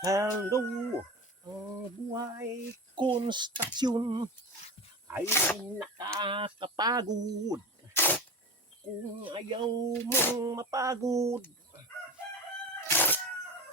Hello, ang buhay konstruksyon ay nakakapagod. Kung ayaw mong mapagod,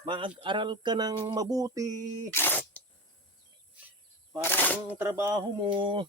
mag-aral ka ng mabuti para ang trabaho mo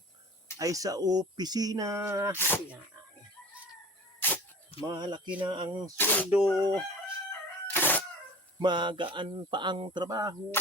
ay sa opisina. Malaki na ang sweldo, magaan pa ang trabaho.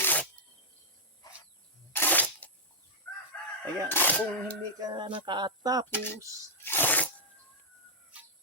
Kaya kung hindi ka nakatapos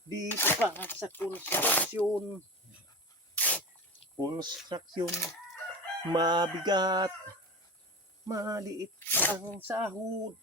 dito ka sa konstruksyon, mabigat, maliit ang sahod.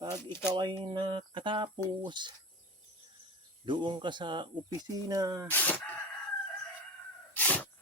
Pag ikaw ay nakatapos, doon ka sa opisina,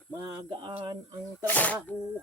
magaan ang trabaho,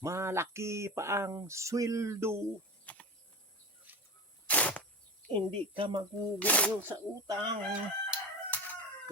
malaki pa ang sweldo, hindi ka magugulong sa utang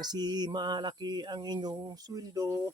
kasi malaki ang inyong sweldo.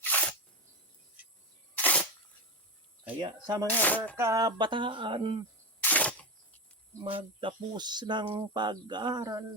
Kaya sa mga kabataan, magtapos ng pag-aaral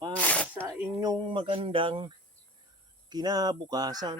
para sa inyong magandang kinabukasan.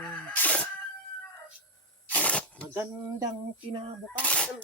Magandang kinabukasan.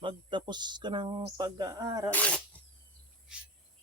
Magtapos ka ng pag-aaral,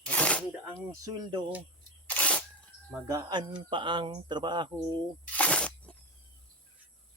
maganda ang sweldo, magaan pa ang trabaho.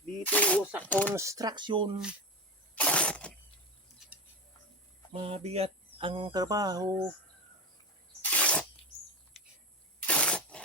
Dito sa konstruksyon, mabigat ang trabaho.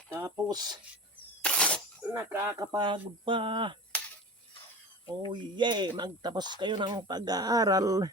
Tapos, nakakapagod pa. Oh yeah, magtapos kayo ng pag-aaral.